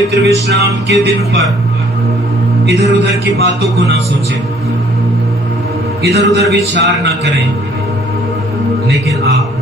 पवित्र विश्राम के दिन पर इधर उधर की बातों को ना सोचें, इधर उधर विचार ना करें, लेकिन आप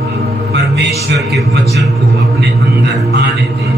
परमेश्वर के वचन को अपने अंदर आने दें।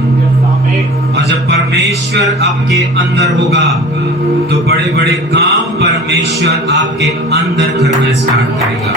और जब परमेश्वर आपके अंदर होगा तो बड़े बड़े काम परमेश्वर आपके अंदर करना स्टार्ट करेगा।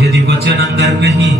यदि वचन अंदर नहीं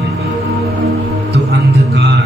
तो अंधकार,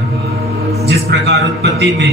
जिस प्रकार उत्पत्ति में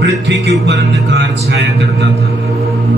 पृथ्वी के ऊपर अंधकार छाया करता था,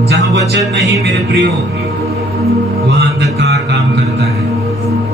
जहां वचन नहीं मेरे प्रियो वहां अंधकार काम करता है।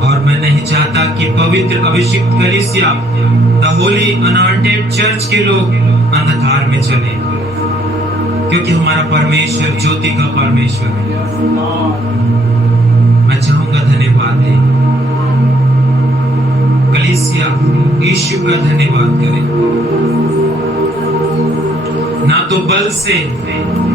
और मैं नहीं चाहता कि पवित्र अभिषिक्त कलीसिया, द होली अनॉइंटेड चर्च के लोग अंधकार में चले, क्योंकि हमारा परमेश्वर ज्योति का परमेश्वर है। मैं चाहूंगा धन्यवाद दें, कलीसिया यीशु का धन्यवाद करें, ना तो बल से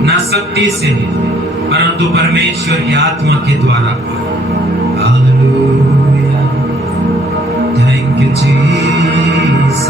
ना शक्ति से, परंतु परमेश्वर की आत्मा के द्वारा। Hallelujah, thank you Jesus.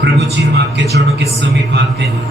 प्रभु जी, हम आपके चरणों के समीप आते हैं,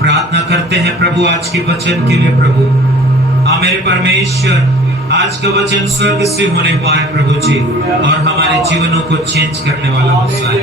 प्रार्थना करते हैं प्रभु आज के वचन के लिए। प्रभु मेरे परमेश्वर, आज का वचन स्वर्ग से होने पाए प्रभु जी, और हमारे जीवनों को चेंज करने वाला हो जाए।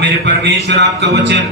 मेरे परमेश्वर, आपका वचन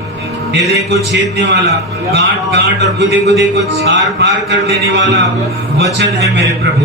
हृदय को छेदने वाला, गांठ गांठ और गुदे गुदे को छार पार कर देने वाला वचन है मेरे प्रभु।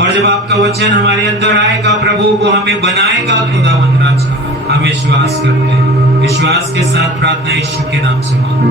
और जब आपका वचन हमारे अंदर आएगा प्रभु, वो हमें बनाएगा खुदावंद राजा। हम विश्वास करते हैं, विश्वास के साथ प्रार्थना यीशु के नाम से मांगते,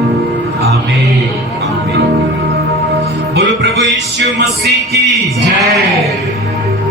आमीन आमीन। बोलो प्रभु यीशु मसीह की जय,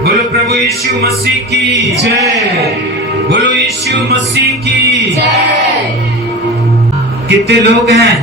बोलो प्रभु यीशु मसीह की जय, बोलो यीशु मसीह की जय। कितने लोग हैं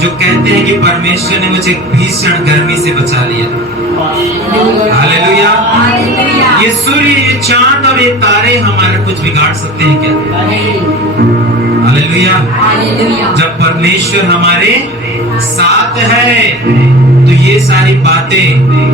जो कहते हैं कि परमेश्वर ने मुझे भीषण गर्मी से बचा लिया? हालेलुया। ये सूर्य, ये चांद और ये तारे हमारा कुछ बिगाड़ सकते हैं क्या? हालेलुया। जब परमेश्वर हमारे साथ है तो ये सारी बातें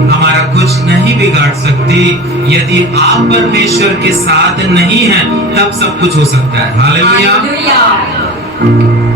हमारा कुछ नहीं बिगाड़ सकती। यदि आप परमेश्वर के साथ नहीं हैं तब सब कुछ हो सकता है। Hallelujah,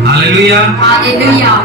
hallelujah, hallelujah.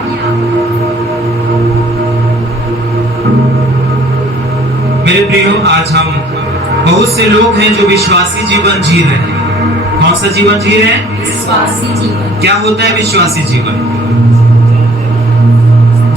मेरे प्रियो, आज हम बहुत से लोग हैं जो विश्वासी जीवन जी रहे हैं। कौन सा जीवन जी रहे हैं? विश्वासी जीवन। क्या होता है विश्वासी जीवन?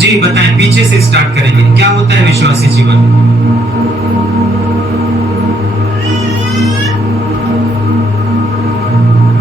जी बताएं, पीछे से स्टार्ट करेंगे। क्या होता है विश्वासी जीवन?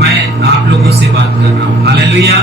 मैं आप लोगों से बात कर रहा हूँ। हालेलुया।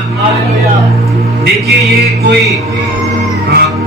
देखिए, ये कोई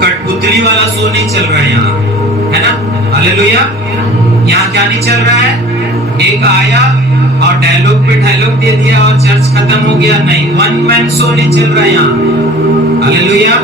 कठपुतली वाला शो नहीं चल रहा है यहाँ, है ना? हालेलुया। यहाँ क्या नहीं चल रहा है? एक आया और डायलॉग पे डायलॉग दे दिया और चर्च खत्म हो गया। नहीं, वन मैन शो नहीं चल रहा है यहाँ। हालेलुया।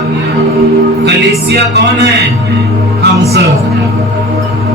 कलीसिया कौन है? हम सब।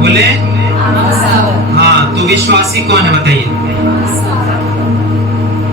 बोले हम सब। हाँ, तो विश्वासी कौन है बताइए?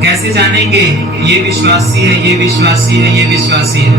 कैसे जानेंगे ये विश्वासी है, ये विश्वासी है, ये विश्वासी है?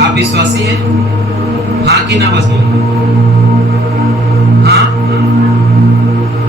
आप विश्वासी हैं? हाँ कि ना? बस हाँ।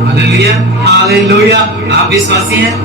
Hallelujah, hallelujah. आप विश्वासी हैं?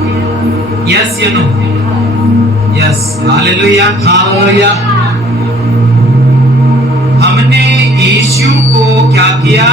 यस या नो? यस। Hallelujah, hallelujah. हमने यीशु को क्या किया?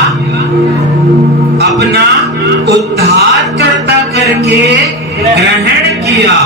अपना उद्धारकर्ता करके ग्रहण किया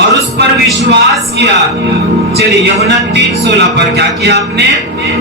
और उस पर विश्वास किया। चलिए, यूहन्ना 3:16 पर क्या किया आपने?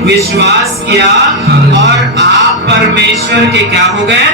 विश्वास किया और आप परमेश्वर के क्या हो गए?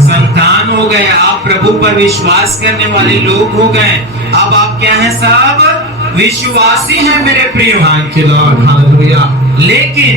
संतान हो गए। आप प्रभु पर विश्वास करने वाले लोग हो गए। अब आप क्या हैं? सब विश्वासी हैं मेरे प्रियो। हालेलुया। लेकिन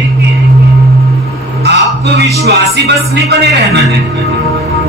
आपको विश्वासी बस नहीं बने रहना है।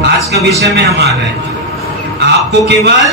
आज का विषय में हमारा है, आपको केवल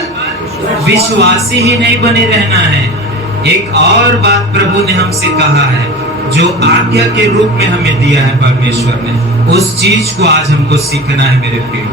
विश्वासी ही नहीं बने रहना है। एक और बात प्रभु ने हमसे कहा है, जो आज्ञा के रूप में हमें दिया है परमेश्वर ने, उस चीज को आज हमको सीखना है मेरे प्रिय।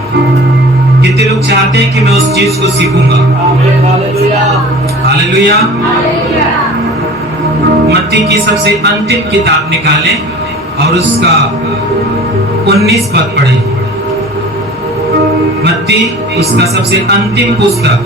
कितने लोग चाहते हैं कि मैं उस चीज को सीखूंगा? हालेलुया। मत्ती की सबसे अंतिम किताब निकालें और उसका 19 पद पढ़ें। मत्ती उसका सबसे अंतिम पुस्तक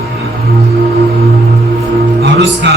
और उसका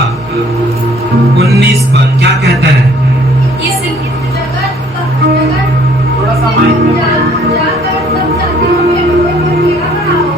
19 पद क्या कहता है?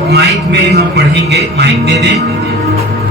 माइक में हम पढ़ेंगे, माइक दे दें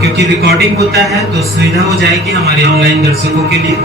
क्योंकि रिकॉर्डिंग होता है तो सुविधा हो जाएगी हमारे ऑनलाइन दर्शकों के लिए।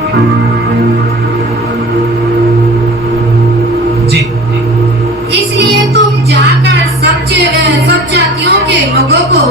जी। इसलिए तुम जाकर सब जातियों के लोगों को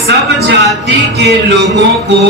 सब जाति के लोगों को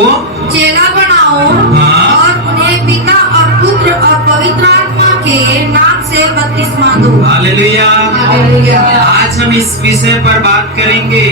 चेला बनाओ। हाँ। और उन्हें पिता और पुत्र और पवित्र आत्मा के नाम से बपतिस्मा दो। हालेलुया। हालेलुया। आज हम इस विषय पर बात करेंगे।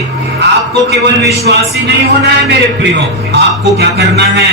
आपको केवल विश्वासी नहीं होना है मेरे प्रियो, आपको क्या करना है?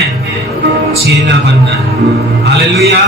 चेला बनना है। हालेलुया।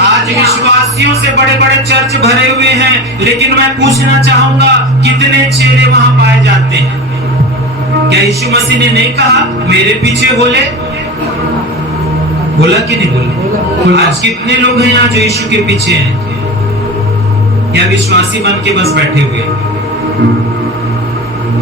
आज विश्वासियों से बड़े बड़े चर्च भरे हुए हैं, लेकिन मैं पूछना चाहूंगा कितने चेले वहां पाए जाते हैं? क्या यीशु मसीह ने नहीं कहा मेरे पीछे बोले? बोला कि नहीं बोला? आज कितने लोग हैं यहाँ जो यीशु के पीछे हैं? या विश्वासी बन के बस बैठे हुए हैं?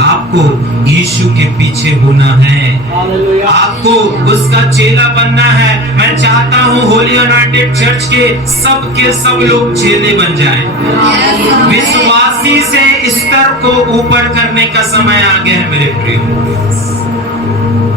आपको यीशु के पीछे होना है, आपको उसका चेला बनना है। मैं चाहता हूँ होली यूनाइटेड चर्च के सब लोग चेले बन जाएं। विश्वासी से स्तर को ऊपर करने का समय आ गया है मेरे प्रियो।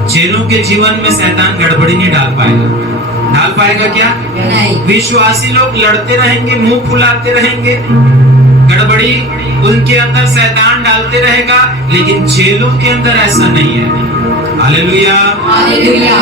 चेलों के जीवन में शैतान गड़बड़ी नहीं डाल पाएगा क्या? नहीं। विश्वासी लोग लड़ते रहेंगे, मुंह फुलाते रहेंगे, गड़बड़ी उनके अंदर शैतान डालते रहेगा, लेकिन चेलों के अंदर ऐसा नहीं है। हालेलुया। हालेलुया।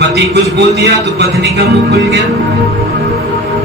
पति कुछ बोल दिया तो पत्नी का मुंह खुल गया,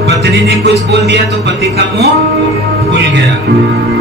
पत्नी ने कुछ बोल दिया तो पति का मुंह खुल गया,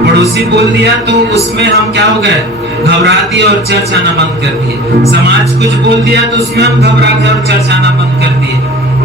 पड़ोसी बोल दिया तो उसमें हम क्या हो गए? घबरा दिए और चर्च आना बंद कर दिए। समाज कुछ बोल दिया तो उसमें हम घबरा गए और चर्च आना बंद कर दिए।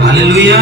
हालेलुया।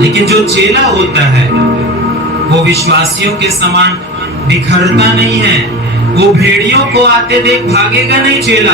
लेकिन जो चेला होता है वो विश्वासियों के समान बिखरता नहीं है, वो भेड़ियों को आते देख भागेगा नहीं चेला।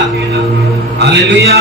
हालेलुया।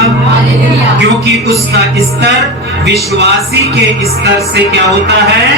क्योंकि उसका स्तर विश्वासी के स्तर से क्या होता है?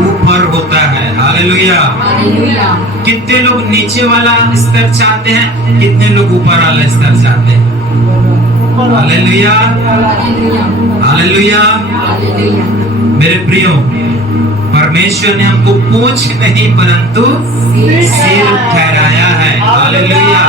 ऊपर होता है। हालेलुया। कितने लोग नीचे वाला स्तर चाहते हैं, कितने लोग ऊपर वाला स्तर चाहते हैं? हालेलुया। हालेलुया। मेरे प्रियो, परमेश्वर ने हमको पूंछ नहीं परंतु सिर ठहराया है। हालेलुया।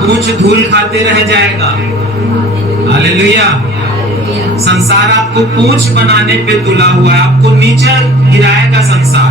पूंछ धूल खाते रह जाएगा। हालेलुया। संसार आपको पूंछ बनाने पे तुला हुआ है, आपको नीचे गिराएगा संसार,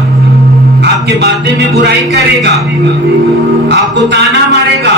आपके बातें में बुराई करेगा, आपको ताना मारेगा,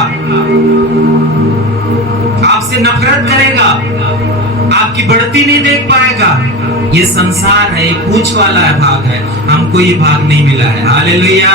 आपसे नफरत करेगा, आपकी बढ़ती नहीं देख पाएगा। ये संसार है, ये पूंछ वाला भाग है, हमको ये भाग नहीं मिला है। हालेलुया।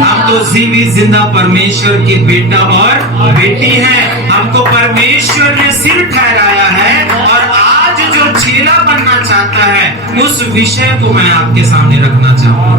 हम तो जीवित जिंदा परमेश्वर के बेटा और बेटी हैं, हमको परमेश्वर ने सिर ठहराया है। और आज जो चेला बनना चाहता है उस विषय को मैं आपके सामने रखना चाहूंगा।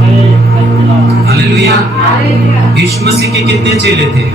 हालेलुया। यीशु मसीह के कितने चेले थे?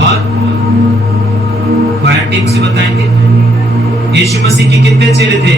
और टीम से बताएंगे यीशु मसीह के कितने चेले थे?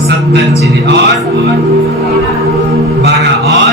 70 चेले और 12। और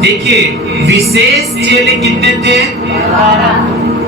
देखिए विशेष चेले कितने थे?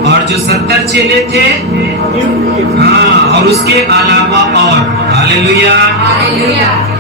और जो 70 चेले थे, हाँ, और उसके अलावा और। हालेलुया।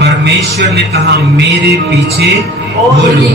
परमेश्वर ने कहा मेरे पीछे बोलो।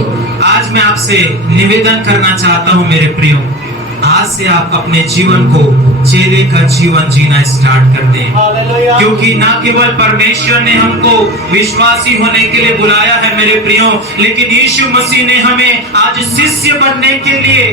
आज मैं आपसे निवेदन करना चाहता हूँ मेरे प्रियो, आज से आप अपने जीवन को चेले का जीवन जीना स्टार्ट कर दें, क्योंकि ना केवल परमेश्वर ने हमको विश्वासी होने के लिए बुलाया है मेरे प्रियो, लेकिन यीशु मसीह ने हमें आज शिष्य बनने के लिए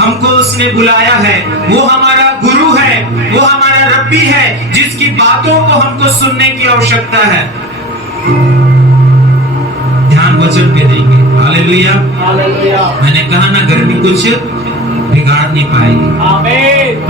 हमको उसने बुलाया है। वो हमारा गुरु है, वो हमारा रब्बी है, जिसकी बातों को हमको सुनने की आवश्यकता है। ध्यान वचन पे देंगे। हालेलुया। मैंने कहा ना, गर्मी कुछ बिगाड़ नहीं पाएगी।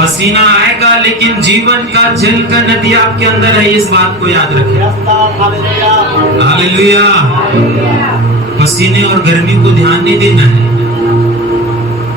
पसीना आएगा लेकिन जीवन का जल का नदी आपके अंदर है, इस बात को याद रखें। हालेलुया। पसीने और गर्मी को ध्यान नहीं देना है।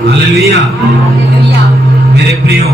हालेलुया। मेरे प्रियो,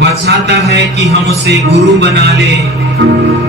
वह चाहता है कि हम उसे गुरु बना ले,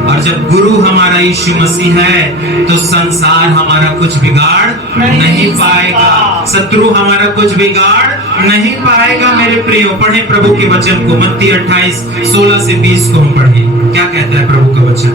और जब गुरु हमारा यीशु मसीह है तो संसार हमारा कुछ बिगाड़ नहीं पाएगा, शत्रु हमारा कुछ बिगाड़ नहीं पाएगा। मेरे प्रियो, पढ़े प्रभु के वचन को, मत्ती 28:16 से 20 को हम पढ़े। क्या कहता है प्रभु का वचन?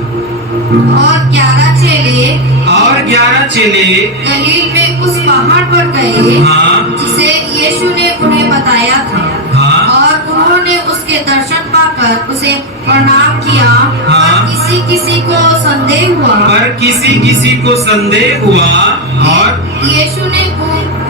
और 11 चेले गलील में उस पहाड़ पर गए, हाँ, जिसे यीशु ने उन्हें बताया था। हाँ, और उन्होंने उसके दर्शन पाकर उसे प्रणाम किया। हाँ। पर किसी किसी को संदेह हुआ, और यीशु ने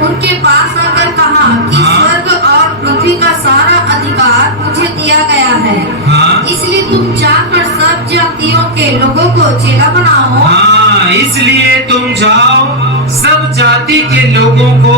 उनके पास आकर कहा कि हाँ। स्वर्ग और पृथ्वी का सारा अधिकार मुझे दिया गया है, हाँ, इसलिए तुम जाकर सब जातियों के लोगों को चेला बनाओ। हाँ, इसलिए तुम जाओ सब जाति के लोगों को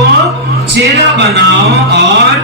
चेला बनाओ, और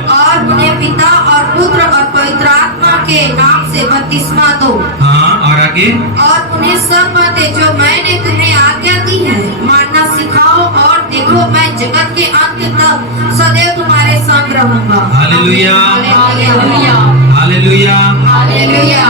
उन्हें पिता और पुत्र और पवित्र आत्मा के नाम से बपतिस्मा दो। हाँ, और आगे, और उन्हें सब बातें जो मैंने तुम्हें आज्ञा दी है मानना सिखाओ, और देखो मैं जगत के अंत तक सदैव तुम्हारे संग रहूंगा। Hallelujah, hallelujah, hallelujah. हालेलुया।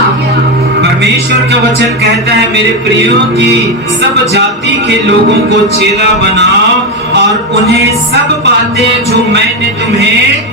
परमेश्वर का वचन कहता है मेरे प्रियो कि सब जाति के लोगों को चेला बनाओ, और उन्हें सब बातें जो मैंने तुम्हें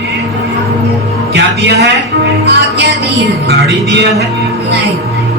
क्या दिया है? आज्ञा दी है। गाड़ी दिया है, नहीं,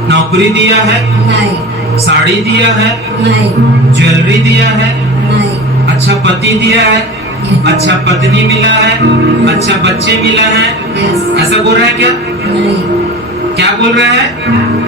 नौकरी दिया है, नहीं, साड़ी दिया है, नहीं, ज्वेलरी दिया है, नहीं, अच्छा पति दिया है, अच्छा पत्नी मिला है, अच्छा बच्चे मिला है। यस, ऐसा बोल रहा है क्या? नहीं, क्या बोल रहा है?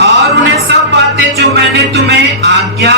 और उन्हें सब बातें जो मैंने तुम्हें आज्ञा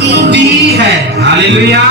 दी है। हालेलुया।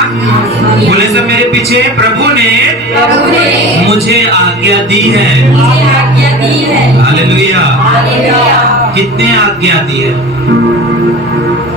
बोले सब मेरे पीछे, प्रभु ने मुझे आज्ञा दी है। हालेलुया। कितने आज्ञा दी है?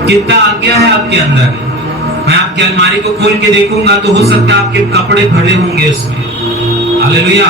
कितना आज्ञा है आपके अंदर? मैं आपकी अलमारी को खोल के देखूंगा तो हो सकता है आपके कपड़े भरे होंगे उसमें। हालेलुया।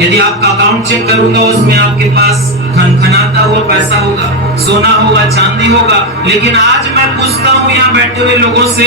यदि आपका अकाउंट चेक करूंगा उसमें आपके पास खनखनाता हुआ पैसा होगा, सोना होगा, चांदी होगा। लेकिन आज मैं पूछता हूँ यहाँ बैठे हुए लोगों से,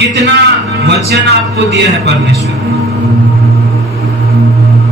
कितना वचन आपको दिया है परमेश्वर?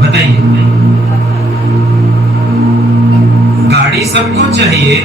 बताइए। गाड़ी सबको चाहिए,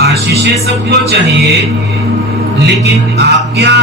आशीषें सबको चाहिए, लेकिन आज्ञा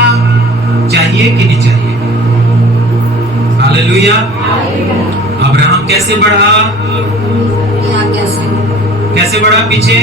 चाहिए कि नहीं चाहिए? हालेलुया। अब्राहम कैसे बढ़ा? कैसे बढ़ा? पीछे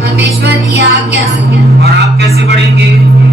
परमेश्वर की आज्ञा से। और आप कैसे बढ़ेंगे?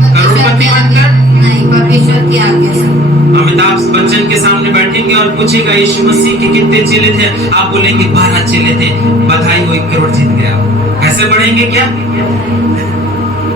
करोड़पति बनकर? नहीं, परमेश्वर की आज्ञा से। अमिताभ बच्चन के सामने बैठेंगे और पूछेगा यीशु मसीह के कितने चेले थे? आप बोलेंगे 12 चेले थे, बधाई वो 1 करोड़ जीत गया। ऐसे बढ़ेंगे क्या?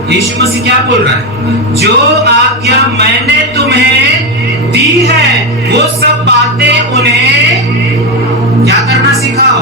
यीशु मसीह क्या बोल रहा है? जो आज्ञा मैंने तुम्हें दी है वो सब बातें उन्हें क्या करना सिखाओ।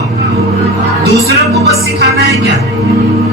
दूसरों को बस सिखाना है क्या?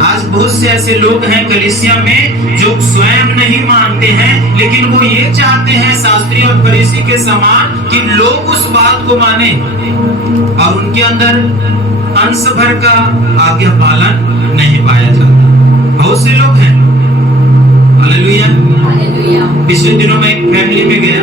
आज बहुत से ऐसे लोग हैं कलीसिया में जो स्वयं नहीं मानते हैं, लेकिन वो ये चाहते हैं शास्त्री और फरीसी के समान कि लोग उस बात को माने, और उनके अंदर अंश भर का आज्ञा पालन नहीं पाया जाता। बहुत से लोग हैं। हालेलुया। पिछले दिनों में एक फैमिली में गया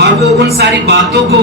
और वो उन सारी बातों को,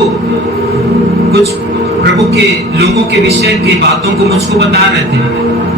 कुछ प्रभु के लोगों के विषय की बातों को मुझको बता रहे थे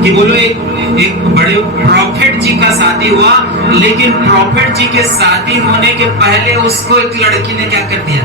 कि बोलो एक बड़े प्रॉफिट जी का शादी हुआ, लेकिन प्रॉफिट जी के शादी होने के पहले उसको एक लड़की ने क्या कर दिया?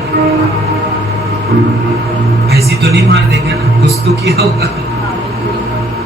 ऐसी तो नहीं मार देगा ना, कुछ तो किया होगा।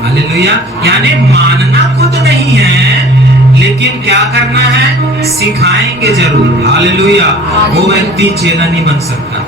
हालेलुया। यानी मानना खुद नहीं है, लेकिन क्या करना है? सिखाएंगे जरूर। हालेलुया। वो व्यक्ति चेला नहीं बन सकता।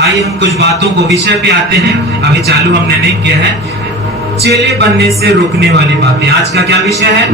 आइए हम कुछ बातों को विषय पे आते हैं। अभी चालू हमने नहीं किया है। चेले बनने से रोकने वाली बातें। आज का क्या विषय है?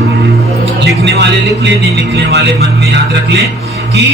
लिखने वाले लिख ले, नहीं लिखने वाले मन में याद रख लें कि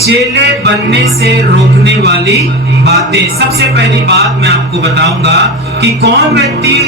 चेले बनने से रोकने वाली बातें। सबसे पहली बात मैं आपको बताऊंगा कि कौन व्यक्ति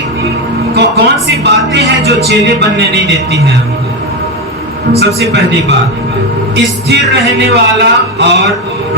कौन सी बातें हैं जो चेले बनने नहीं देती हैं हमको। सबसे पहली बात, स्थिर रहने वाला और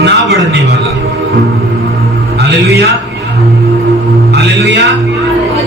ना बढ़ने वाला। Hallelujah, hallelujah.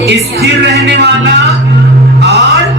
स्थिर रहने वाला और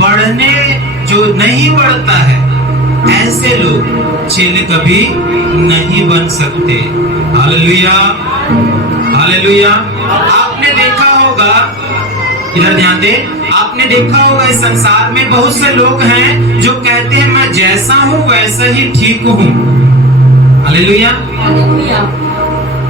बढ़ने जो नहीं बढ़ता है, ऐसे लोग चेले कभी नहीं बन सकते। Hallelujah, hallelujah. आपने देखा होगा, इधर ध्यान दे, आपने देखा होगा इस संसार में बहुत से लोग हैं जो कहते हैं मैं जैसा हूं वैसा ही ठीक हूं। हालेलुया,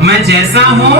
मैं जैसा हूं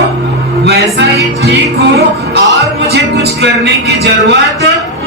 वैसा ही ठीक हूं और मुझे कुछ करने की जरूरत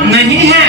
नहीं है।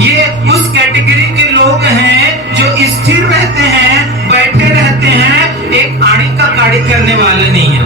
ये उस कैटेगरी के लोग हैं जो स्थिर रहते हैं, बैठे रहते हैं, एक आड़ी का काड़ी करने वाले नहीं है।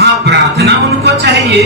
हाँ, प्रार्थना उनको चाहिए।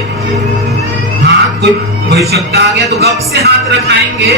हाँ, कोई आवश्यकता आ गया तो गप से हाथ रखाएंगे,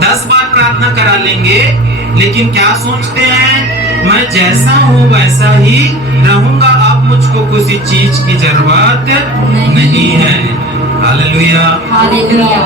10 बार प्रार्थना करा लेंगे, लेकिन क्या सोचते हैं, मैं जैसा हूँ वैसा ही रहूंगा, अब मुझको किसी चीज की जरूरत नहीं है। Hallelujah, hallelujah.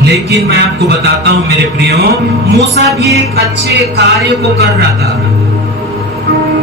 लेकिन मैं आपको बताता हूँ मेरे प्रियो, मूसा भी एक अच्छे कार्य को कर रहा था।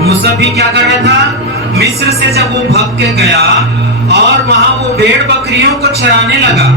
मूसा भी क्या कर रहा था, मिस्र से जब वो भाग के गया और वहां वो भेड़ बकरियों को चराने लगा,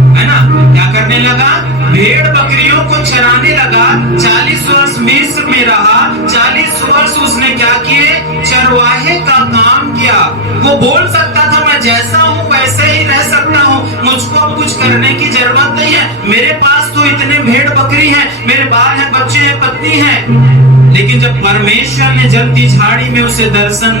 है ना, क्या करने लगा, भेड़ बकरियों को चराने लगा। 40 वर्ष मिस्र में रहा, 40 वर्ष उसने क्या किए, चरवाहे का काम किया। वो बोल सकता था मैं जैसा हूँ वैसे ही रह सकता हूँ, मुझको अब कुछ करने की जरूरत नहीं है, मेरे पास तो इतने भेड़ बकरी हैं, मेरे बाल हैं, बच्चे हैं, पत्नी है। लेकिन जब परमेश्वर ने जलती झाड़ी में उसे दर्शन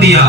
दिया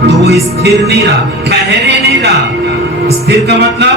तो वो स्थिर नहीं रहा, ठहरे नहीं रहा। स्थिर का मतलब,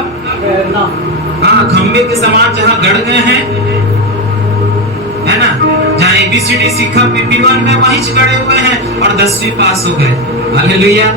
हाँ, खंबे के समान जहाँ गड़ गए हैं, है ना, जहाँ ABCD सीखा PP1 में वहीं गड़े हुए हैं और 10वीं पास हो गए। हालेलुया,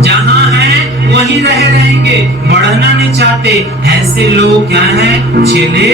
जहाँ हैं वहीं रहेंगे, बढ़ना नहीं चाहते, ऐसे लोग क्या हैं, चेले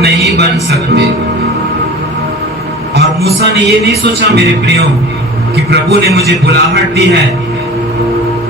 नहीं बन सकते। और मूसा ने ये नहीं सोचा मेरे प्रियो कि प्रभु ने मुझे बुलाहट दी है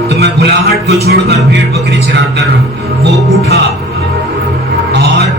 तो मैं बुलाहट को छोड़कर भेड़ बकरी चराता रहूं। वो उठा और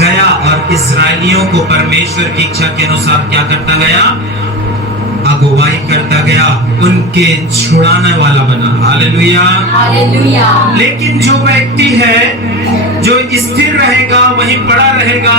गया और इस्राएलियों को परमेश्वर की इच्छा के अनुसार क्या करता गया, अगुवाई करता गया, उनके छुड़ाने वाला बना। Hallelujah, hallelujah. लेकिन जो व्यक्ति है जो स्थिर रहेगा, वहीं पड़ा रहेगा,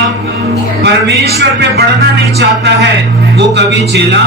परमेश्वर पे बढ़ना नहीं चाहता है, वो कभी चेला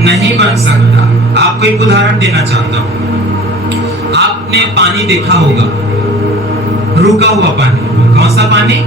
नहीं बन सकता। आपको एक उदाहरण देना चाहता हूँ। आपने पानी देखा होगा, रुका हुआ पानी। कौन सा पानी?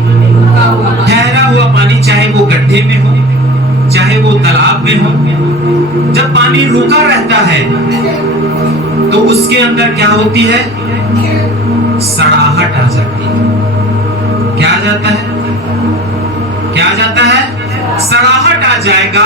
ठहरा हुआ पानी, चाहे वो गड्ढे में हो, चाहे वो तालाब में हो। जब पानी रुका रहता है तो उसके अंदर क्या होती है, सड़ाहट आ जाती है। क्या आ जाता है, क्या आ जाता है, सड़ाहट आ जाएगा,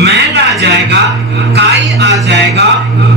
मैल आ जाएगा, काई आ जाएगा,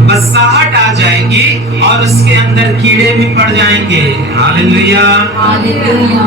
बसाहट आ जाएगी और उसके अंदर कीड़े भी पड़ जाएंगे। Hallelujah, hallelujah.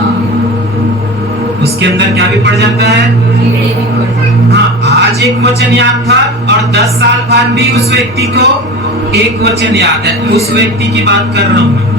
उसके अंदर क्या भी पड़ जाता है, कीड़े भी पड़ जाते हैं। हाँ, आज एक वचन याद था और 10 साल बाद भी उस व्यक्ति को एक वचन याद है। उस व्यक्ति की बात कर रहा हूँ।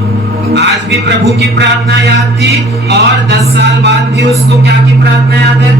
आज भी प्रभु की प्रार्थना याद थी और 10 साल बाद भी उसको क्या की प्रार्थना याद है,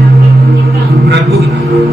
प्रभु।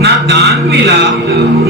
ना दान मिला,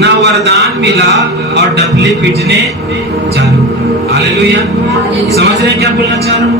ना वरदान मिला और डफली पीटने चालू। हालेलुया, समझ रहे हैं क्या बोलना चाह रहा हूँ?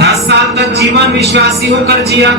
10 साल तक जीवन विश्वासी होकर जिया,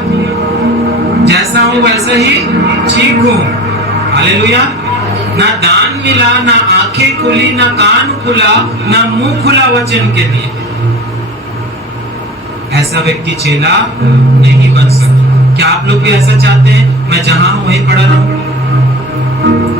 जैसा हूँ वैसा ही ठीक हूँ। हालेलुया, ना दान मिला, ना आंखें खुली, ना कान खुला, ना मुंह खुला वचन के लिए। ऐसा व्यक्ति चेला नहीं बन सकता। क्या आप लोग भी ऐसा चाहते हैं, मैं जहां हूं वहीं पड़ा रहूं?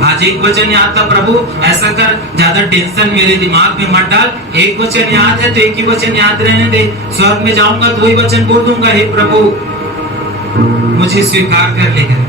आज एक वचन याद था, प्रभु ऐसा कर, ज्यादा टेंशन मेरे दिमाग में मत डाल। एक वचन याद है तो एक ही वचन याद रहने दे। स्वर्ग में जाऊंगा तो वही वचन बोल दूंगा, हे प्रभु मुझे स्वीकार कर लेकर।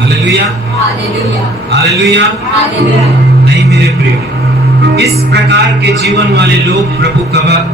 Hallelujah, hallelujah, hallelujah. नहीं मेरे प्रिय, इस प्रकार के जीवन वाले लोग प्रभु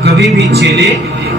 कभी भी चेले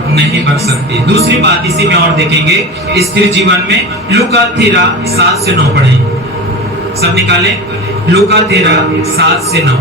नहीं बन सकते। दूसरी बात इसी में और देखेंगे, स्थिर जीवन में लूका 13:7 से 9 पढ़े, सब निकाले। लूका 13:7 से 9।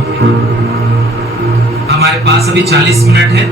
हमारे पास अभी 40 मिनट है।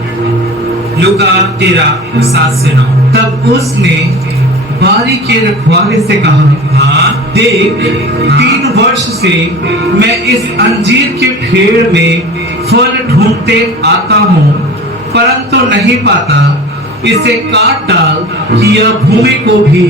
लूका 13:7 से 9। तब उसने बारी के रखवाले से कहा, हाँ देख 3 वर्ष से मैं इस अंजीर के पेड़ में फल ढूंढते आता हूँ, परंतु नहीं पाता। इसे काट डाल कि यह भूमि को भी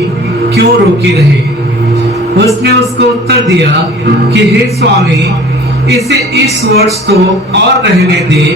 क्यों रोकी रहे। उसने उसको उत्तर दिया कि हे स्वामी, इसे इस वर्ष तो और रहने दे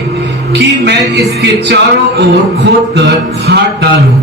कि मैं इसके चारों ओर खोदकर खाद डालूं,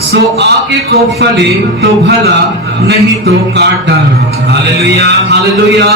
सो आगे को फले तो भला, नहीं तो काट डालना। हालेलुया। हालेलुया।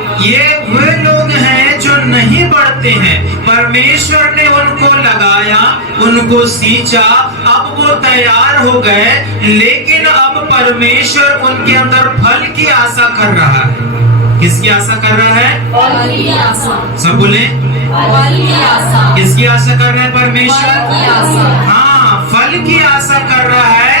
ये वे लोग हैं जो नहीं बढ़ते हैं। परमेश्वर ने उनको लगाया, उनको सींचा, अब वो तैयार हो गए, लेकिन अब परमेश्वर उनके अंदर फल की आशा कर रहा है। किसकी आशा कर रहा है? फल की आशा। सब बोले, फल की आशा। किसकी आशा कर रहे हैं? परमेश्वर फल की आशा। हाँ, फल की आशा कर रहा है।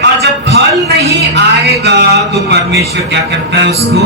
और जब फल नहीं आएगा तो परमेश्वर क्या करता है? उसको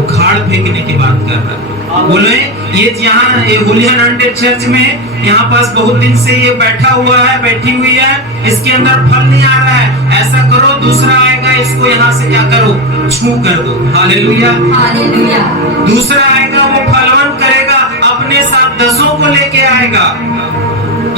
उखाड़ फेंकने की बात कर रहा है। बोले, ये यहाँ हुलियन हंड्रेड चर्च में यहाँ पास बहुत दिन से ये बैठा हुआ है, बैठी हुई है, इसके अंदर फल नहीं आ रहा है। ऐसा करो, दूसरा आएगा, इसको यहाँ से क्या करो? छू कर दो। हालेलुया। हालेलुया। दूसरा आएगा, वो फलवन करेगा, अपने साथ 10 को लेके आएगा,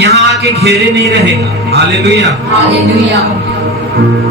यहाँ आके घेरे नहीं रहेगा। हालेलुया। हालेलुया।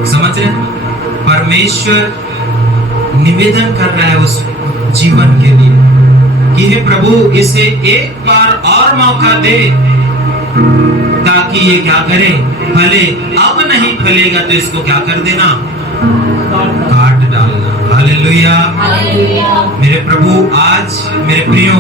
समझ रहे? परमेश्वर निवेदन कर रहा है उस जीवन के लिए कि हे प्रभु, इसे एक बार और मौका दे ताकि ये क्या करे? फले। अब नहीं फलेगा तो इसको क्या कर देना? काट डालना। हालेलुया। हालेलुया। मेरे प्रभु आज, मेरे प्रियो,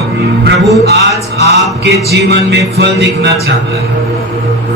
प्रभु आज आपके जीवन में फल दिखना चाहता है।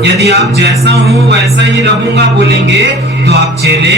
यदि आप जैसा हूँ वैसा ही रहूंगा बोलेंगे तो आप चेले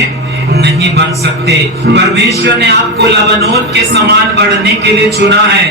नहीं बन सकते। परमेश्वर ने आपको लबानोन के समान बढ़ने के लिए चुना है।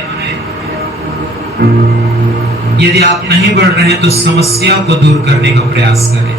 यदि आप नहीं बढ़ रहे हैं तो समस्या को दूर करने का प्रयास करें।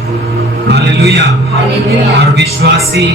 हालेलुया। हालेलुया। और विश्वासी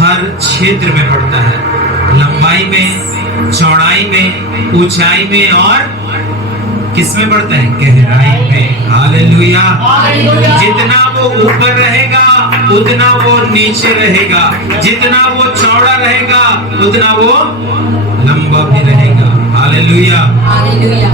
हर क्षेत्र में बढ़ता है, लंबाई में, चौड़ाई में, ऊंचाई में, और किसमें बढ़ता है? गहराई में। हालेलुया। हालेलुया। जितना वो ऊपर रहेगा उतना वो नीचे रहेगा, जितना वो चौड़ा रहेगा उतना वो लंबा भी रहेगा। हालेलुया। हालेलुया।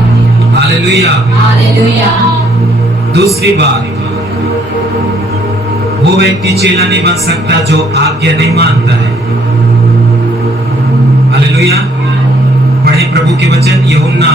हालेलुया। हालेलुया। दूसरी बात, वो व्यक्ति चेला नहीं बन सकता जो आज्ञा नहीं मानता है। हालेलुया। पढ़े प्रभु के वचन, यूहन्ना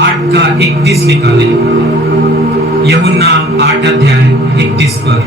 8:31 निकाले। यूहन्ना 8:31 पर।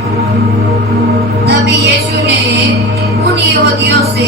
तभी यीशु ने उन यहूदियों से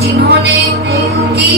जिन्होंने उनकी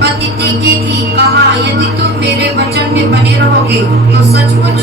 पतिति की थी कहा, यदि तुम मेरे वचन में बने रहोगे तो सचमुच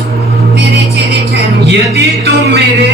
मेरे चेले ठहरोगे। यदि तुम मेरे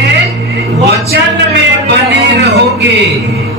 वचन में बने रहोगे,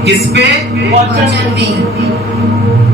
किस पे? वचन में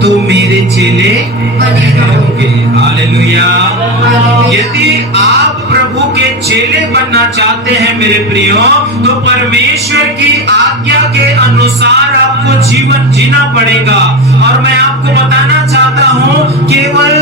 तो मेरे चेले बने रहोगे। हालेलुया। हालेलुया। यदि आप प्रभु के चेले बनना चाहते हैं मेरे प्रियो, तो परमेश्वर की आज्ञा के अनुसार आपको जीवन जीना पड़ेगा। और मैं आपको बताना चाहता हूँ, केवल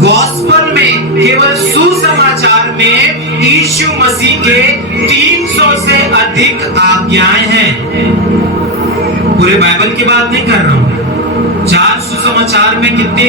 गॉस्पल में, केवल सुसमाचार में यीशु मसीह के 300 से अधिक आज्ञाएं हैं। पूरे बाइबल की बात नहीं कर रहा हूँ। 4 सुसमाचार में कितनी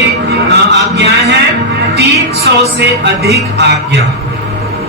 आज्ञाएं हैं? 300 से अधिक आज्ञा।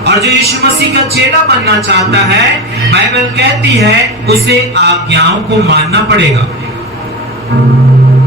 और जो यीशु मसीह का चेला बनना चाहता है, बाइबल कहती है उसे आज्ञाओं को मानना पड़ेगा।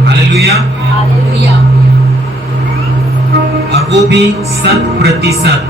हालेलुया। हालेलुया। और वो भी 100%।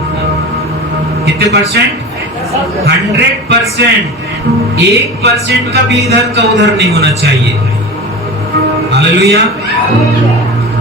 कितने परसेंट? 100%। 1% का भी इधर का उधर नहीं होना चाहिए। हालेलुया।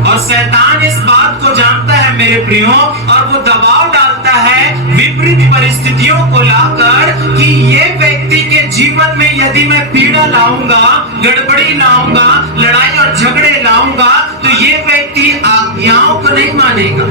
और शैतान इस बात को जानता है मेरे प्रियो, और वो दबाव डालता है विपरीत परिस्थितियों को लाकर कि ये व्यक्ति के जीवन में यदि मैं पीड़ा लाऊंगा, गड़बड़ी लाऊंगा, लड़ाई और झगड़े लाऊंगा, तो ये व्यक्ति आज्ञाओं को नहीं मानेगा।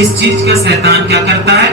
इस चीज का शैतान क्या करता है?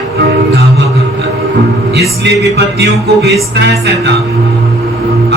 दावा करता है। इसलिए विपत्तियों को भेजता है शैतान।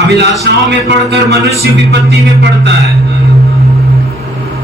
अभिलाषाओं में पढ़कर मनुष्य विपत्ति में पड़ता है।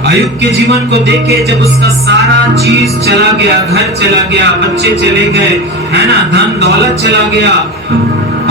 अय्यूब के जीवन को देखे, जब उसका सारा चीज चला गया, घर चला गया, बच्चे चले गए, है ना, धन दौलत चला गया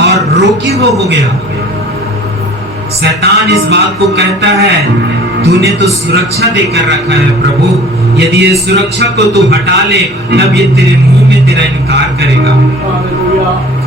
और रोगी वो हो गया, शैतान इस बात को कहता है, तूने तो सुरक्षा देकर रखा है प्रभु, यदि ये सुरक्षा को तू हटा ले तब ये तेरे मुंह में तेरा इनकार करेगा।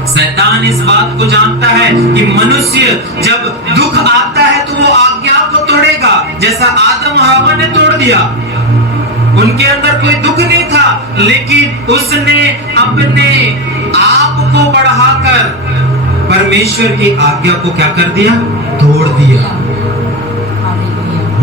शैतान इस बात को जानता है कि मनुष्य जब दुख आता है तो वो आज्ञा को तोड़ेगा, जैसा आदम और हवा ने तोड़ दिया। उनके अंदर कोई दुख नहीं था, लेकिन उसने अपने आप को बढ़ाकर परमेश्वर की आज्ञा को क्या कर दिया, तोड़ दिया।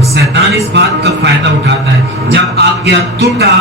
शैतान इस बात का फायदा उठाता है। जब आज्ञा टूटा,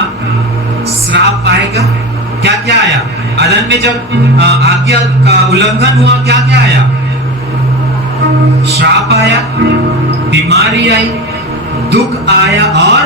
श्राप आएगा। क्या क्या आया? आदम में जब आज्ञा का उल्लंघन हुआ, क्या क्या आया? श्राप आया, बीमारी आई, दुख आया और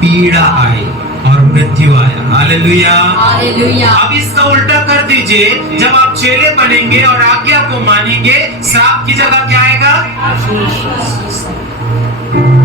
पीड़ा आई और मृत्यु आया। Hallelujah, hallelujah. अब इसका उल्टा कर दीजिए, जब आप चेले बनेंगे और आज्ञा को मानेंगे, श्राप की जगह क्या आएगा?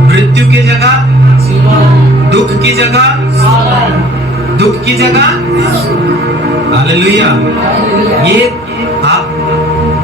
मृत्यु की जगह, दुख की जगह, दुख की जगह। हालेलुया। ये आप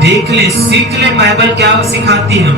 देख ले, सीख ले, बाइबल क्या सिखाती है।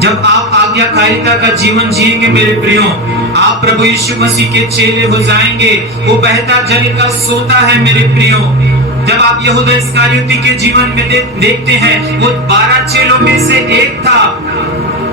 जब आप आज्ञाकारिता का जीवन जिएंगे मेरे प्रियो, आप प्रभु यीशु मसीह के चेले हो जाएंगे। वो बहता जल का सोता है मेरे प्रियो। जब आप यहूदा इस्करियोती के जीवन में देखते हैं, वो 12 चेलों में से एक था,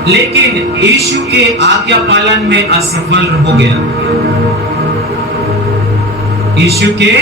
लेकिन यीशु के आज्ञा पालन में असफल हो गया। यीशु के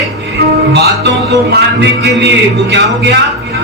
बातों को मानने के लिए वो क्या हो गया?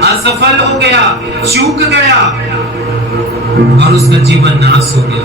असफल हो गया, चूक गया और उसका जीवन नाश हो गया।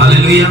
हालेलुया।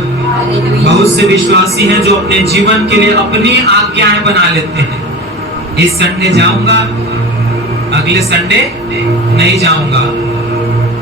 बहुत से विश्वासी हैं जो अपने जीवन के लिए अपनी आज्ञाएं बना लेते हैं। इस संडे जाऊंगा, अगले संडे नहीं जाऊंगा,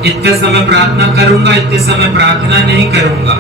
इतने समय प्रार्थना करूंगा, इतने समय प्रार्थना नहीं करूंगा,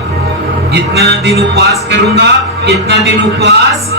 इतना दिन उपवास करूंगा, इतना दिन उपवास।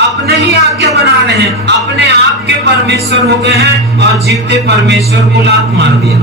अपने ही आज्ञा बना रहे हैं, अपने आप के परमेश्वर हो गए हैं और जीवते परमेश्वर को लात मार दिया।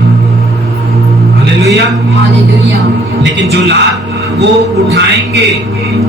Hallelujah, hallelujah. लेकिन जो लात वो उठाएंगे,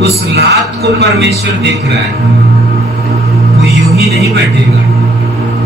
उस लात को परमेश्वर देख रहा है, वो यूं ही नहीं बैठेगा।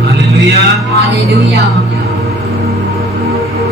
Hallelujah, hallelujah.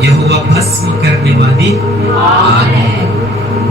यहोवा भस्म करने वाली,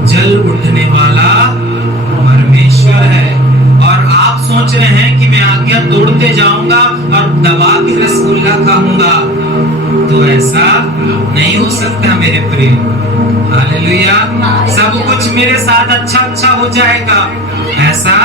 जल उठने वाला परमेश्वर है। और आप सोच रहे हैं कि मैं आज्ञा तोड़ते जाऊंगा और दबा के रसगुल्ला खाऊंगा, तो ऐसा नहीं हो सकता मेरे प्रिय। हालेलुया। सब कुछ मेरे साथ अच्छा अच्छा हो जाएगा, ऐसा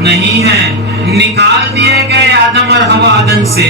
नहीं है। निकाल दिए गए आदम और हवा अदन से,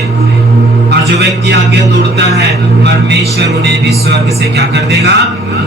और जो व्यक्ति आज्ञा तोड़ता है, परमेश्वर उन्हें भी स्वर्ग से क्या कर देगा?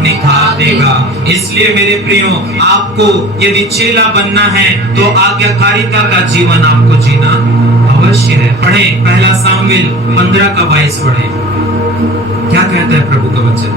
निकाल देगा। इसलिए मेरे प्रियो, आपको यदि चेला बनना है तो आज्ञाकारिता का जीवन आपको जीना अवश्य है। पढ़े पहला सामुएल 15:22 पढ़े। क्या कहता है प्रभु का वचन?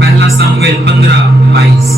पहला सामुएल 15:22।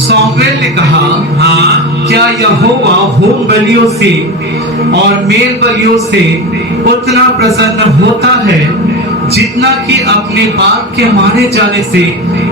सामुएल ने कहा, हाँ, क्या यहोवा होम बलियों से और मेल बलियों से उतना प्रसन्न होता है जितना कि अपने बाप के माने जाने से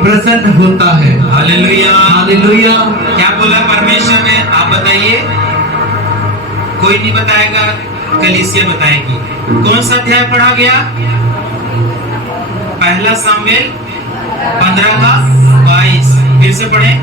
प्रसन्न होता है? Hallelujah, hallelujah. क्या बोला परमेश्वर ने? आप बताइए। कोई नहीं बताएगा, कलीसिया बताएगी। कौन सा अध्याय पढ़ा गया? पहला सामुएल 15:22। फिर से पढ़े।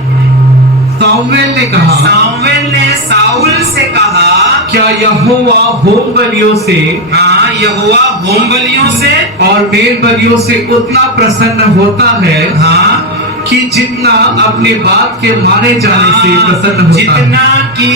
सामुएल ने कहा, सामुएल ने साउल से कहा, क्या यहोवा होम बलियों से, हाँ, यहोवा होम बलियों से और मेल बलियों से उतना प्रसन्न होता है, हाँ, कि जितना अपने बाप के माने जाने से प्रसन्न होता है। जितना कि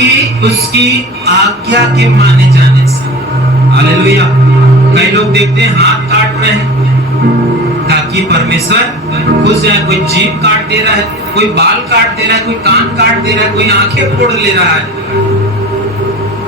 उसकी आज्ञा के माने जाने से। हालेलुया। कई लोग देखते हैं हाथ काट रहे हैं ताकि परमेश्वर खुश जाए। कोई जीभ काट दे रहा है, कोई बाल काट दे रहा है, कोई कान काट दे रहा है, कोई आंखें फोड़ ले रहा है,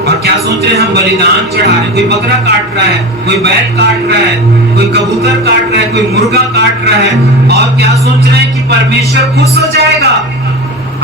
और क्या सोच रहे हैं? हम बलिदान चढ़ा रहे हैं। कोई बकरा काट रहा है, कोई बैल काट रहा है, कोई कबूतर काट रहा है, कोई मुर्गा काट रहा है, और क्या सोच रहे हैं कि परमेश्वर खुश हो जाएगा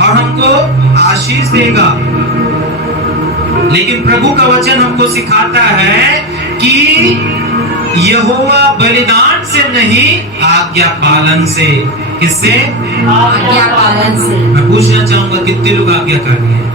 और हमको आशीष देगा। लेकिन प्रभु का वचन हमको सिखाता है कि यहोवा बलिदान से नहीं, आज्ञा पालन से। किससे? आज्ञा पालन से। मैं पूछना चाहूंगा, कितने लोग आज्ञाकारी हैं?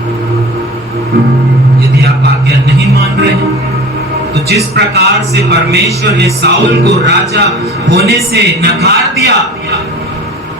यदि आप आज्ञा नहीं मान रहे हैं तो जिस प्रकार से परमेश्वर ने साउल को राजा होने से नकार दिया,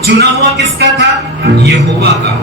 चुना हुआ किसका था? यहोवा का।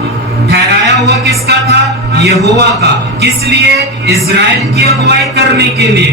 ठहराया हुआ किसका था? यहोवा का। किस लिए? इज़राइल की अगुवाई करने के लिए।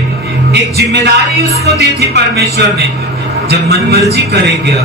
एक जिम्मेदारी उसको दी थी परमेश्वर ने। जब मनमर्जी करेगा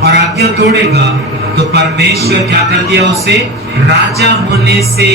और आज्ञा तोड़ेगा तो परमेश्वर क्या कर दिया? उसे राजा होने से,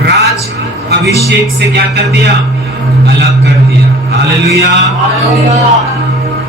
राज अभिषेक से क्या कर दिया? अलग कर दिया। हालेलुया।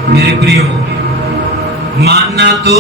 मेरे प्रियो, मानना तो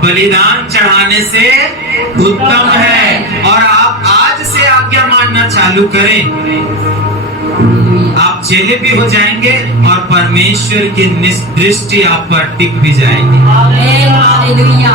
बलिदान चढ़ाने से उत्तम है। और आप आज से आज्ञा मानना चालू करें, आप चेले भी हो जाएंगे और परमेश्वर की दृष्टि आप पर टिक भी जाएगी।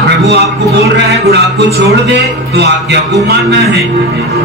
प्रभु आपको बोल रहा है बुढ़ापे को छोड़ दे, तो आज्ञा को मानना है।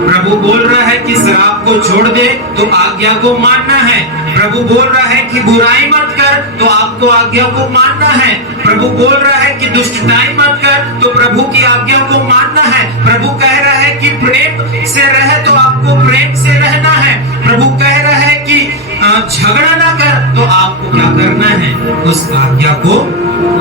प्रभु बोल रहा है कि शराब को छोड़ दे, तो आज्ञा को मानना है। प्रभु बोल रहा है कि बुराई मत कर, तो आपको आज्ञा को मानना है। प्रभु बोल रहा है कि दुष्टताई मत कर, तो प्रभु की आज्ञा को मानना है। प्रभु कह रहा है कि प्रेम से रहे, तो आपको प्रेम से रहना है। प्रभु कह रहा है कि झगड़ा ना कर, तो आपको क्या करना है? उस आज्ञा को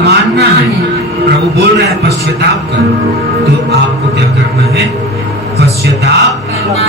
मानना है। प्रभु बोल रहा है पश्चाताप कर, तो आपको क्या करना है? पश्चाताप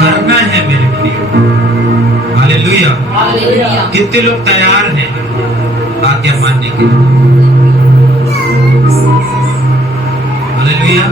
करना है मेरे प्रिय। हालेलुया। कितने लोग तैयार हैं आज्ञा मानने के लिए? हालेलुया।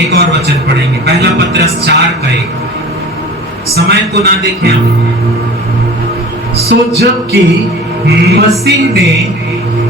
एक और वचन पढ़ेंगे, पहला पत्रस 4:1। समय को ना देखें हम। सो जबकि मसीह ने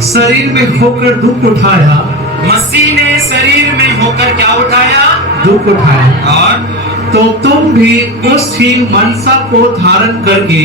शरीर में होकर दुख उठाया, मसीह ने शरीर में होकर क्या उठाया? दुख उठाया, और तो तुम भी उसकी मनसा को धारण करके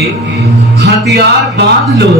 हथियार बांध लो,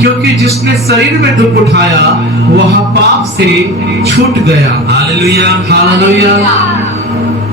क्योंकि जिसने शरीर में दुख उठाया वह पाप से छूट गया। हालेलुया। हालेलुया।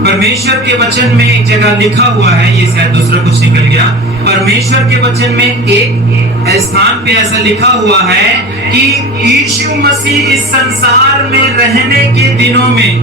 परमेश्वर के वचन में एक जगह लिखा हुआ है, ये शायद दूसरा कुछ निकल गया। परमेश्वर के वचन में एक स्थान पे ऐसा लिखा हुआ है कि यीशु मसीह इस संसार में रहने के दिनों में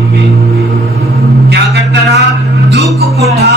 क्या करता रहा? दुख उठा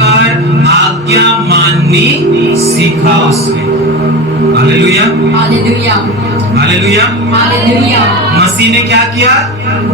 कर आज्ञा माननी सीखा उसने। हालेलुया। हालेलुया। हालेलुया। हालेलुया। मसीह ने क्या किया?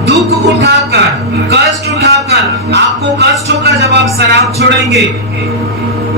दुख उठाकर, कष्ट उठाकर। आपको कष्ट होगा जब आप शराब छोड़ेंगे,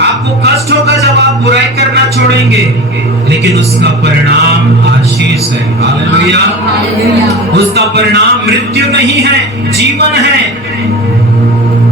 आपको कष्ट होगा जब आप बुराई करना छोड़ेंगे, लेकिन उसका परिणाम आशीष है। हालेलुया। हालेलुया। उसका परिणाम मृत्यु नहीं है, जीवन है।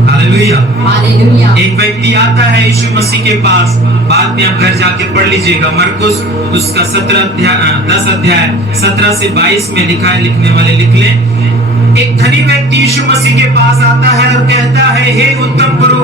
हालेलुया। हालेलुया। एक व्यक्ति आता है यीशु मसीह के पास, बाद में आप घर जाके पढ़ लीजिएगा, मरकुस उसका 10 अध्याय 17 से 22 में लिखा है, लिखने वाले लिख लें। एक धनी व्यक्ति यीशु मसीह के पास आता है और कहता है, हे उत्तम गुरु,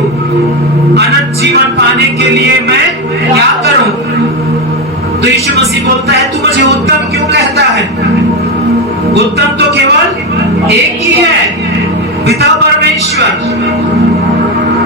अनंत जीवन पाने के लिए मैं क्या करूं? तो यीशु मसीह बोलता है, तू मुझे उत्तम क्यों कहता है? उत्तम तो केवल एक ही है, पिता परमेश्वर।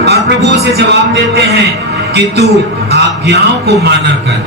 और प्रभु उसे जवाब देते हैं कि तू आज्ञाओं को माना कर।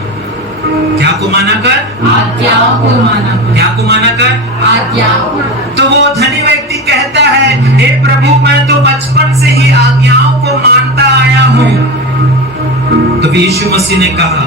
क्या को माना कर? आज्ञाओं को माना कर। क्या को माना कर? आज्ञाओं। तो वो धनी व्यक्ति कहता है, हे प्रभु, मैं तो बचपन से ही आज्ञाओं को मानता आया हूं। तो यीशु मसीह ने कहा,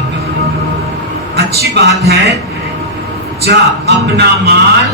अच्छी बात है, जा अपना माल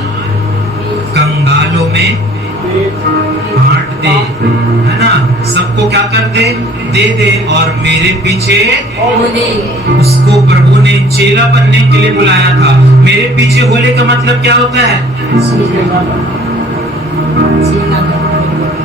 कंगालों में बांट दे, है ना, सबको क्या कर दे? दे दे, और मेरे पीछे बोले। उसको प्रभु ने चेला बनने के लिए बुलाया था। मेरे पीछे होने का मतलब क्या होता है?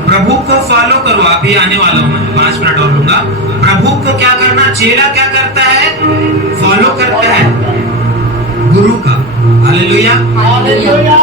प्रभु को फॉलो करो। अभी आने वाला हूं मैं, 5 मिनट और लूंगा। प्रभु को क्या करना? चेला क्या करता है? फॉलो करता है गुरु का। हालेलुया। हालेलुया।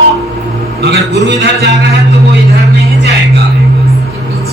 अगर गुरु इधर जा रहा है तो वो इधर नहीं जाएगा।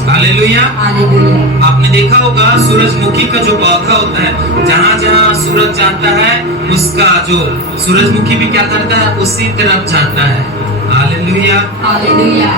हालेलुया। हालेलुया। आपने देखा होगा सूरजमुखी का जो पौधा होता है, जहां जहां सूरज जाता है उसका जो सूरजमुखी भी क्या करता है? उसी तरफ जाता है। हालेलुया। हालेलुया।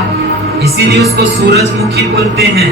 इसीलिए उसको सूरजमुखी बोलते हैं।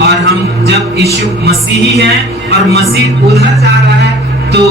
और हम जब यीशु मसीही हैं और मसीह उधर जा रहा है, तो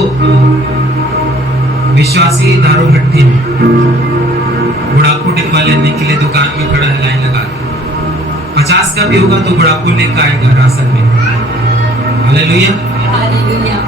विश्वासी दारू भट्टी में बुढ़ापू डिब्बा लेने के लिए दुकान में खड़ा है, लाइन लगा के। 50 का भी होगा तो बुढ़ापू लेकर आएगा राशन में। हालेलुया। हालेलुया।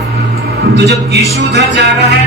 तो जब यीशु उधर जा रहा है,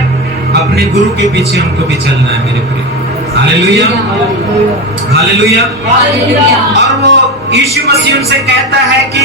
अपने गुरु के पीछे हमको भी चलना है मेरे प्रिय। Hallelujah, hallelujah. हालेलुया। और वो यीशु मसीह उनसे कहता है कि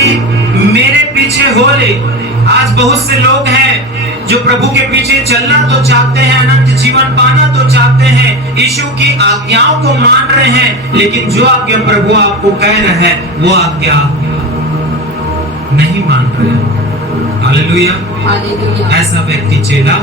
मेरे पीछे हो ले। आज बहुत से लोग हैं जो प्रभु के पीछे चलना तो चाहते हैं, अनंत जीवन पाना तो चाहते हैं, यीशु की आज्ञाओं को मान रहे हैं, लेकिन जो आज्ञा प्रभु आपको कह रहा है वो आज्ञा नहीं मान रहे। हालेलुया। हालेलुया। ऐसा व्यक्ति चेला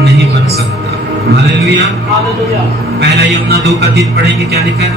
नहीं बन सकता। हालेलुया। पहला यमुना 2:3 पढ़ेंगे, क्या लिखा है?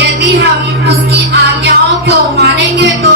यदि हम उसकी आज्ञाओं को मानेंगे तो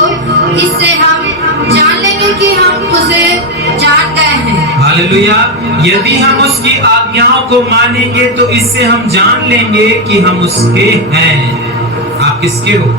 इससे हम जान लेंगे कि हम उसे जान गए हैं। हालेलुया। यदि हम उसकी आज्ञाओं को मानेंगे तो इससे हम जान लेंगे कि हम उसके हैं। आप किसके हो?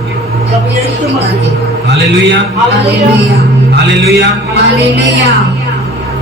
Hallelujah, hallelujah. हालेलुया। हालेलुया।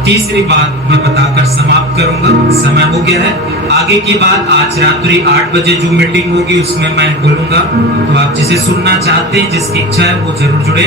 तीसरी बात मैं बताकर समाप्त करूंगा, समय हो गया है। आगे की बात आज रात्रि 8 बजे जो मीटिंग होगी उसमें मैं बोलूंगा, तो आप जिसे सुनना चाहते हैं, जिसकी इच्छा है वो जरूर जुड़े।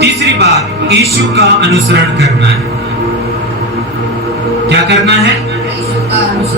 तीसरी बात, यीशु का अनुसरण करना है। क्या करना है?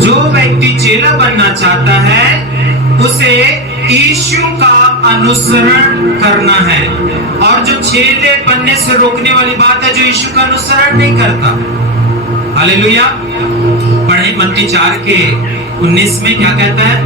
जो व्यक्ति चेला बनना चाहता है उसे यीशु का अनुसरण करना है। और जो चेले बनने से रोकने वाली बात है, जो यीशु का अनुसरण नहीं करता। हालेलुया। पढ़े मत्ती 4:19 में क्या कहता है?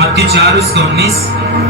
मत्ती 4:19।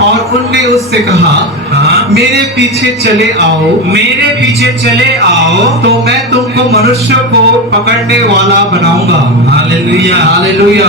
और उनने उससे कहा, हाँ, मेरे पीछे चले आओ, मेरे पीछे चले आओ तो मैं तुमको मनुष्यों को पकड़ने वाला बनाऊंगा। Hallelujah, hallelujah.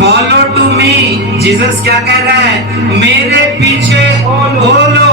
Follow to me. Jesus क्या कह रहा है? मेरे पीछे बोलो,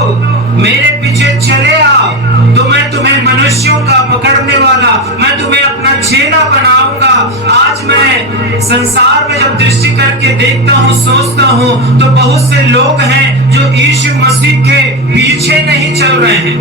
मेरे पीछे चले आओ तो मैं तुम्हें मनुष्यों का पकड़ने वाला, मैं तुम्हें अपना चेला बनाऊंगा। आज मैं संसार में जब दृष्टि करके देखता हूँ, सोचता हूँ, तो बहुत से लोग हैं जो यीशु मसीह के पीछे नहीं चल रहे हैं।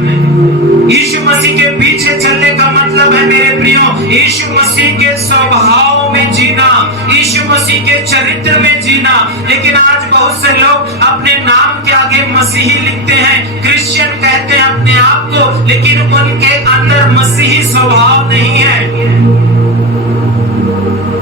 यीशु मसीह के पीछे चलने का मतलब है मेरे प्रियो, यीशु मसीह के स्वभाव में जीना, यीशु मसीह के चरित्र में जीना। लेकिन आज बहुत से लोग अपने नाम के आगे मसीही लिखते हैं, क्रिश्चियन कहते हैं अपने आप को, लेकिन उनके अंदर मसीही स्वभाव नहीं है।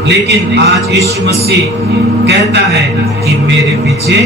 लेकिन आज यीशु मसीह कहता है कि मेरे पीछे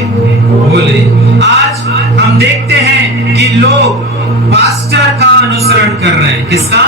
बोले। आज हम देखते हैं कि लोग पास्टर का अनुसरण कर रहे हैं। किसका?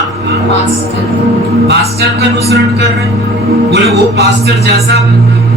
पास्टर का अनुसरण कर रहे हैं। बोले वो पास्टर जैसा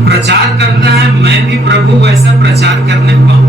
प्रचार करता है, मैं भी प्रभु वैसा प्रचार करने पाऊं।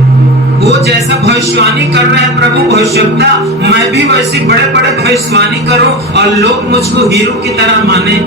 वो जैसा भविष्यवाणी कर रहा है प्रभु भविष्यवक्ता, मैं भी वैसी बड़े बड़े भविष्यवाणी करूं और लोग मुझको हीरो की तरह माने।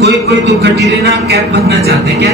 कोई तो कटरीना कैफ बनना चाहते हैं। क्या?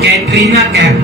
कैटरीना कैफ।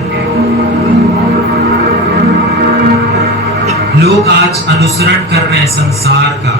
लोग आज अनुसरण कर रहे हैं संसार का।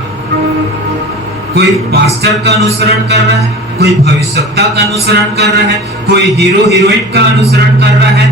कोई पास्टर का अनुसरण कर रहा है, कोई भविष्यवक्ता का अनुसरण कर रहा है, कोई हीरो हीरोइन का अनुसरण कर रहा है,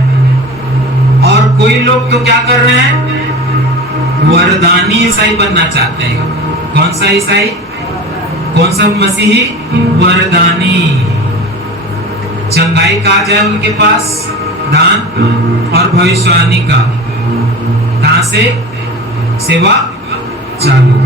और कोई लोग तो क्या कर रहे हैं? वरदानी ईसाई बनना चाहते हैं। कौन सा ईसाई? कौन सा मसीही? वरदानी। चंगाई का जाए उनके पास, दान और भविष्यवाणी का। कहां से? सेवा चालू।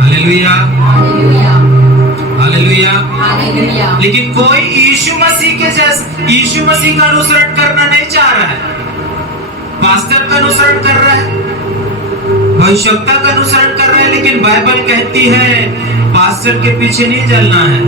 Hallelujah, hallelujah, hallelujah. लेकिन कोई यीशु मसीह के जैसा, यीशु मसीह का अनुसरण करना नहीं चाह रहा है। पास्टर का अनुसरण कर रहा है, भविष्यवक्ता का अनुसरण कर रहा है, लेकिन बाइबल कहती है पास्टर के पीछे नहीं चलना है।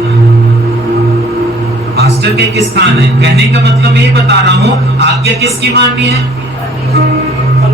पास्टर का एक स्थान है। कहने का मतलब ये बता रहा हूँ, आज्ञा किसकी माननी है?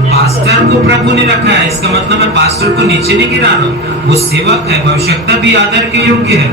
पास्टर को प्रभु ने रखा है, इसका मतलब मैं पास्टर को नीचे नहीं गिरा रहा हूँ। वो सेवक है, भविष्यवक्ता भी आदर के योग्य है,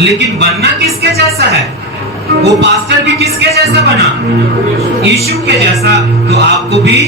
लेकिन बनना किसके जैसा है? वो पास्टर भी किसके जैसा बना? यीशु के जैसा। तो आपको भी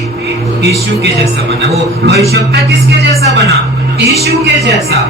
यीशु के जैसा बना। वो भविष्यवक्ता किसके जैसा बना? यीशु के जैसा।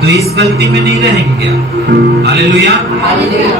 तो इस गलती में नहीं रहेंगे। Hallelujah, hallelujah.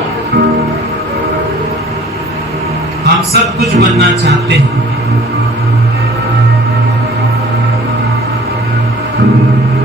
हम सब कुछ बनना चाहते हैं,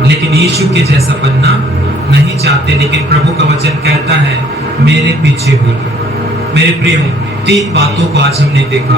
लेकिन यीशु के जैसा बनना नहीं चाहते। लेकिन प्रभु का वचन कहता है मेरे पीछे बोलो। मेरे प्रियो, तीन बातों को आज हमने देखा।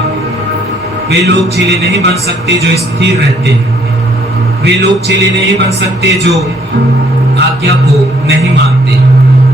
वे लोग चेले नहीं बन सकते जो स्थिर रहते हैं। वे लोग चेले नहीं बन सकते जो आज्ञा को नहीं मानते।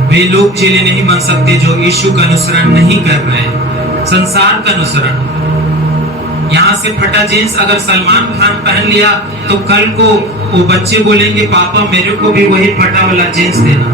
वे लोग चेले नहीं बन सकते जो यीशु का अनुसरण नहीं कर रहे हैं, संसार का अनुसरण। यहाँ से फटा जींस अगर सलमान खान पहन लिया तो कल को वो बच्चे बोलेंगे पापा मेरे को भी वही फटा वाला जींस देना।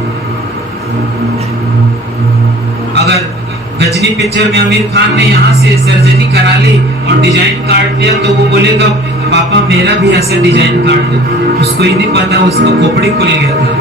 अगर गजनी पिक्चर में आमिर खान ने यहाँ से सर्जरी करा ली और डिजाइन काट दिया तो वो बोलेगा पापा मेरा भी ऐसा डिजाइन काट दो। उसको ही नहीं पता उसका खोपड़ी खुल गया था,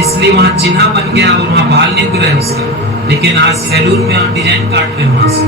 इसलिए वहां चिन्ह बन गया और वहां बाल नहीं गिरा उसका। लेकिन आज सैलून में हम डिजाइन काट रहे हैं वहां से।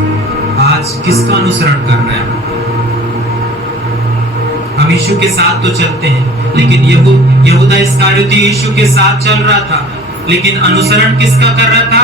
आज किसका अनुसरण कर रहे हैं? हम यीशु के साथ तो चलते हैं, लेकिन यहूदा इस्करियोती यीशु के साथ चल रहा था, लेकिन अनुसरण किसका कर रहा था?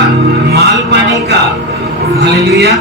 माल पानी का। हालेलुया।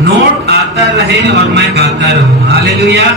नोट आता रहे और मैं गाता रहूं। हालेलुया।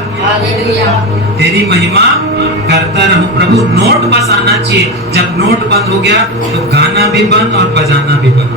तेरी महिमा करता रहूं प्रभु। नोट बस आना चाहिए। जब नोट बंद हो गया तो गाना भी बंद और बजाना भी बंद।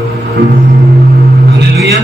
हालेलुया।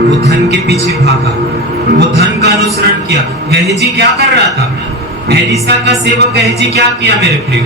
वो धन के पीछे भागा, वो धन का अनुसरण किया। गहजी क्या कर रहा था? एलिसा का सेवक गहजी क्या किया मेरे प्रिय?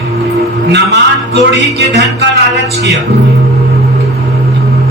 नामान कोढ़ी के धन का लालच किया।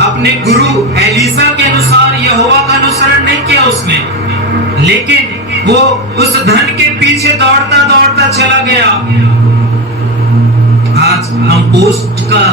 अपने गुरु एलिसा के अनुसार यहोवा का अनुसरण नहीं किया उसने, लेकिन वो उस धन के पीछे दौड़ता दौड़ता चला गया। आज हम पोस्ट का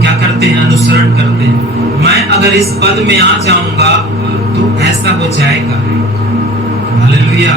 क्या करते हैं? अनुसरण करते हैं। मैं अगर इस पद में आ जाऊंगा तो ऐसा हो जाएगा। हालेलुया।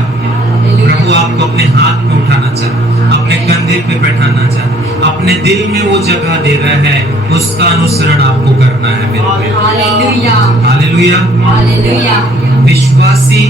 प्रभु आपको अपने हाथ में उठाना चाहे, अपने कंधे पे बैठाना चाहे, अपने दिल में वो जगह दे रहा है, उसका अनुसरण आपको करना है मेरे। हालेलुया। हालेलुया। हालेलुया। विश्वासी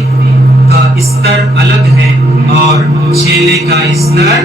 का स्तर अलग है और चेले का स्तर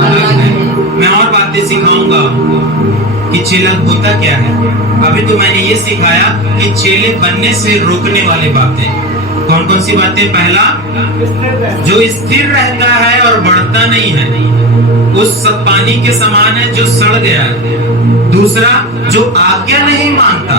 अलग है। मैं और बातें सिखाऊंगा कि चेला होता क्या है। अभी तो मैंने ये सिखाया कि चेले बनने से रोकने वाली बातें कौन कौन सी बातें? पहला, जो स्थिर रहता है और बढ़ता नहीं है, उस सब पानी के समान है जो सड़ गया है। दूसरा, जो आज्ञा नहीं मानता।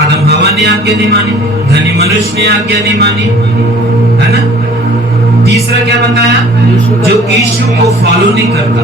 आदम हवा ने आज्ञा नहीं मानी, धनी मनुष्य ने आज्ञा नहीं मानी, है ना। तीसरा क्या बताया? जो यीशु को फॉलो नहीं करता।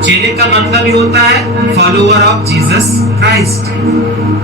चेले का मतलब ही होता है follower of Jesus Christ.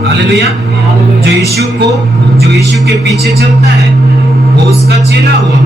Hallelujah. जो यीशु के पीछे चलता है वो उसका चेला हुआ।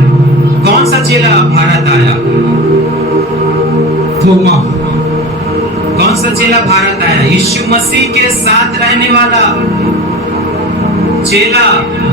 कौन सा चेला भारत आया? थोमा। कौन सा चेला भारत आया? यीशु मसीह के साथ रहने वाला चेला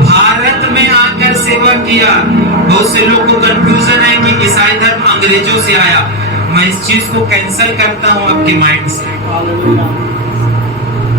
भारत में आकर सेवा किया। बहुत से लोग को कंफ्यूजन है कि ईसाई धर्म अंग्रेजों से आया। मैं इस चीज को कैंसिल करता हूं आपके माइंड से।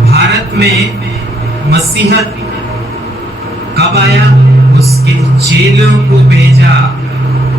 भारत में मसीहत कब आया? उसके चेलों को भेजा,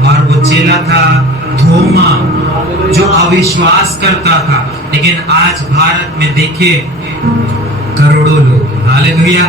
और वो चेला था थोमा, जो अविश्वास करता था। लेकिन आज भारत में देखिए करोड़ों लोग। हालेलुया।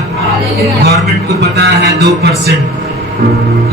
गवर्नमेंट को पता है 2%,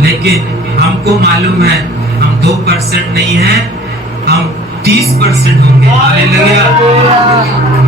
लेकिन हमको मालूम है हम 2% नहीं है, हम 30% होंगे। हालेलुया।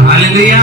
हालेलुया।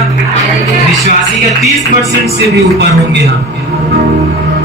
विश्वासी का 30% से भी ऊपर होंगे हम।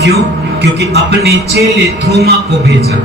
क्यों? क्योंकि अपने चेले थोमा को भेजा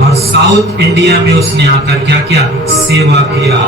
और साउथ इंडिया में उसने आकर क्या किया? सेवा किया,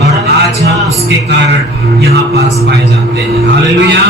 और आज हम उसके कारण यहाँ पास पाए जाते हैं। हालेलुया।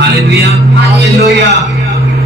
हालेलुया। हालेलुया।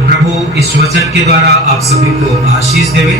प्रभु इस वचन के द्वारा आप सभी को आशीष देवे।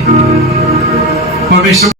परमेश्वर